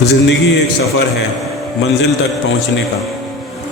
ज़िंदगी एक सफ़र है मंजिल तक पहुंचने का,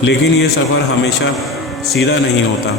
लेकिन ये सफ़र हमेशा सीधा नहीं होता।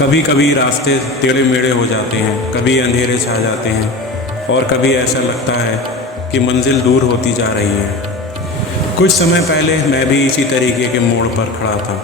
कभी कभी रास्ते टेढ़े मेढ़े हो जाते हैं, कभी अंधेरे छा जाते हैं और कभी ऐसा लगता है कि मंजिल दूर होती जा रही है। कुछ समय पहले मैं भी इसी तरीके के मोड़ पर खड़ा था,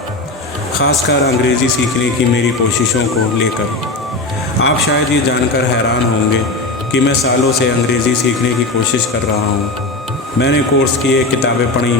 ख़ासकर अंग्रेज़ी सीखने की मेरी कोशिशों को लेकर। आप शायद ये जानकर हैरान होंगे कि मैं सालों से अंग्रेज़ी सीखने की कोशिश कर रहा हूँ। मैंने कोर्स किए, किताबें पढ़ी,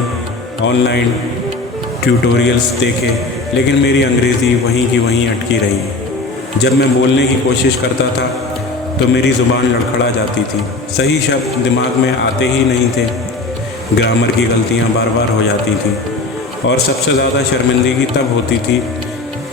ऑनलाइन ट्यूटोरियल्स देखे, लेकिन मेरी अंग्रेज़ी वहीं की वहीं अटकी रही। जब मैं बोलने की कोशिश करता था तो मेरी ज़ुबान लड़खड़ा जाती थी, सही शब्द दिमाग में आते ही नहीं थे, ग्रामर की गलतियाँ बार बार हो जाती थी और सबसे ज़्यादा शर्मिंदगी तब होती थी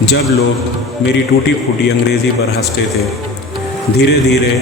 जब लोग मेरी टूटी फूटी अंग्रेज़ी पर हंसते थे। धीरे धीरे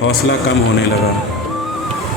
हौसला कम होने लगा।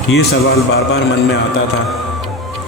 ये सवाल बार बार मन में आता था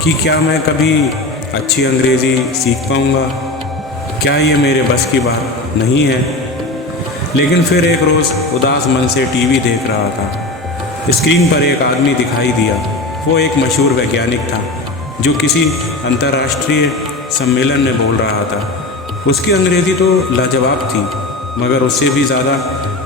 कि क्या मैं कभी अच्छी अंग्रेज़ी सीख पाऊँगा? क्या ये मेरे बस की बात नहीं है? लेकिन फिर एक रोज़ उदास मन से टीवी देख रहा था। स्क्रीन पर एक आदमी दिखाई दिया। वो एक मशहूर वैज्ञानिक था जो किसी अंतर्राष्ट्रीय सम्मेलन में बोल रहा था। उसकी अंग्रेज़ी तो लाजवाब थी, मगर उससे भी ज़्यादा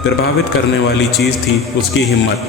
प्रभावित करने वाली चीज़ थी उसकी हिम्मत।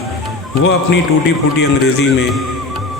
वो अपनी टूटी फूटी अंग्रेज़ी में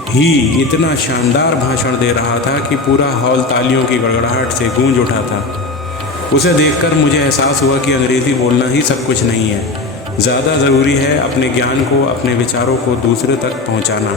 ही इतना शानदार भाषण दे रहा था कि पूरा हॉल तालियों की गड़गड़ाहट से गूंज उठा था। उसे देखकर मुझे एहसास हुआ कि अंग्रेज़ी बोलना ही सब कुछ नहीं है। ज़्यादा ज़रूरी है अपने ज्ञान को, अपने विचारों को दूसरे तक पहुंचाना।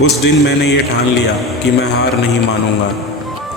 उस दिन मैंने ये ठान लिया कि मैं हार नहीं मानूंगा।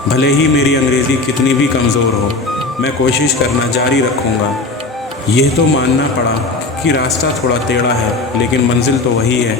भले ही मेरी अंग्रेज़ी कितनी भी कमज़ोर हो, मैं कोशिश करना जारी रखूँगा। यह तो मानना पड़ा कि रास्ता थोड़ा टेढ़ा है, लेकिन मंजिल तो वही है।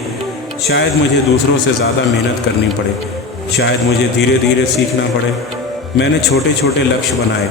शायद मुझे दूसरों से ज़्यादा मेहनत करनी पड़े, शायद मुझे धीरे धीरे सीखना पड़े। मैंने छोटे छोटे लक्ष्य बनाए।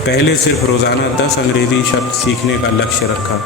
पहले सिर्फ रोज़ाना 10 अंग्रेज़ी शब्द सीखने का लक्ष्य रखा,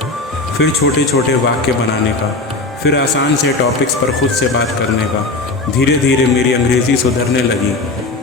फिर छोटे छोटे वाक्य बनाने का, फिर आसान से टॉपिक्स पर खुद से बात करने का। धीरे धीरे मेरी अंग्रेज़ी सुधरने लगी।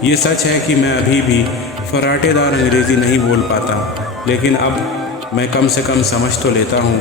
ये सच है कि मैं अभी भी फराटेदार अंग्रेज़ी नहीं बोल पाता, लेकिन अब मैं कम से कम समझ तो लेता हूँ।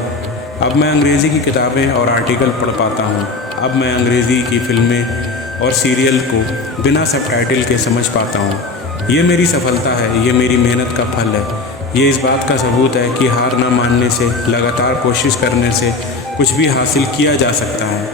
अब मैं अंग्रेज़ी की किताबें और आर्टिकल पढ़ पाता हूँ। अब मैं अंग्रेज़ी की फ़िल्में और सीरियल को बिना सबटाइटल के समझ पाता हूँ। ये मेरी सफलता है, ये मेरी मेहनत का फल है। ये इस बात का सबूत है कि हार न मानने से, लगातार कोशिश करने से कुछ भी हासिल किया जा सकता है।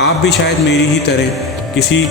आप भी शायद मेरी ही तरह किसी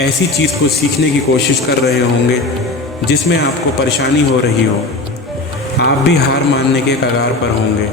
ऐसी चीज़ को सीखने की कोशिश कर रहे होंगे जिसमें आपको परेशानी हो रही हो। आप भी हार मानने के कगार पर होंगे।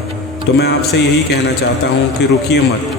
तो मैं आपसे यही कहना चाहता हूँ कि रुकिए मत,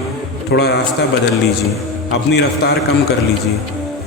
थोड़ा रास्ता बदल लीजिए, अपनी रफ्तार कम कर लीजिए,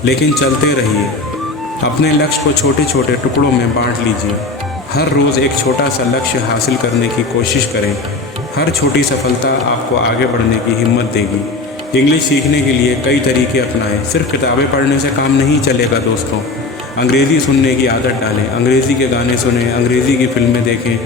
लेकिन चलते रहिए। अपने लक्ष्य को छोटे छोटे टुकड़ों में बांट लीजिए। हर रोज़ एक छोटा सा लक्ष्य हासिल करने की कोशिश करें। हर छोटी सफलता आपको आगे बढ़ने की हिम्मत देगी। इंग्लिश सीखने के लिए कई तरीके अपनाएं। सिर्फ किताबें पढ़ने से काम नहीं चलेगा दोस्तों। अंग्रेज़ी सुनने की आदत डालें, अंग्रेज़ी के गाने सुनें, अंग्रेज़ी की फ़िल्में देखें,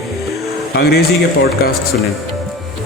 अंग्रेज़ी के पॉडकास्ट सुनें,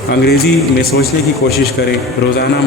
अंग्रेज़ी में सोचने की कोशिश करें। रोज़ाना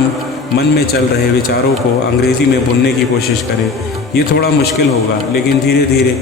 मन में चल रहे विचारों को अंग्रेज़ी में बोलने की कोशिश करें। ये थोड़ा मुश्किल होगा, लेकिन धीरे धीरे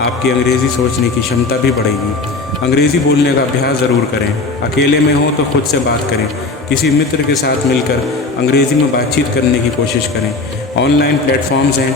आपकी अंग्रेज़ी सोचने की क्षमता भी बढ़ेगी। अंग्रेज़ी बोलने का अभ्यास ज़रूर करें। अकेले में हो तो खुद से बात करें, किसी मित्र के साथ मिलकर अंग्रेज़ी में बातचीत करने की कोशिश करें। ऑनलाइन प्लेटफॉर्म्स हैं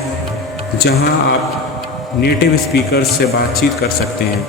जहां आप नेटिव स्पीकर्स से बातचीत कर सकते हैं।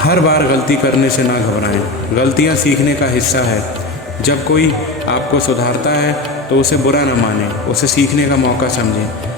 हर बार गलती करने से ना घबराएं। गलतियां सीखने का हिस्सा है। जब कोई आपको सुधारता है तो उसे बुरा न मानें, उसे सीखने का मौका समझें।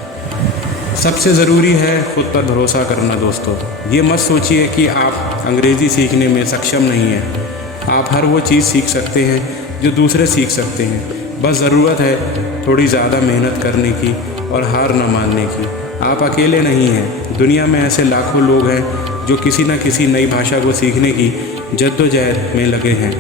सबसे ज़रूरी है खुद पर भरोसा करना दोस्तों। ये मत सोचिए कि आप अंग्रेज़ी सीखने में सक्षम नहीं हैं। आप हर वो चीज़ सीख सकते हैं जो दूसरे सीख सकते हैं। बस ज़रूरत है थोड़ी ज़्यादा मेहनत करने की और हार न मानने की। आप अकेले नहीं हैं। दुनिया में ऐसे लाखों लोग हैं जो किसी न किसी नई भाषा को सीखने की जद्दोजहद में लगे हैं।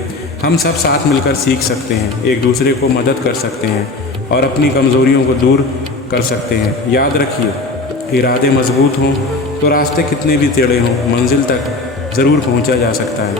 हम सब साथ मिलकर सीख सकते हैं, एक दूसरे को मदद कर सकते हैं और अपनी कमज़ोरियों को दूर कर सकते हैं। याद रखिए, इरादे मजबूत हों तो रास्ते कितने भी टेढ़े हों, मंजिल तक ज़रूर पहुंचा जा सकता है।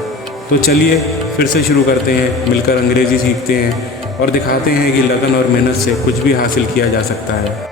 तो चलिए फिर से शुरू करते हैं, मिलकर अंग्रेज़ी सीखते हैं और दिखाते हैं कि लगन और मेहनत से कुछ भी हासिल किया जा सकता है।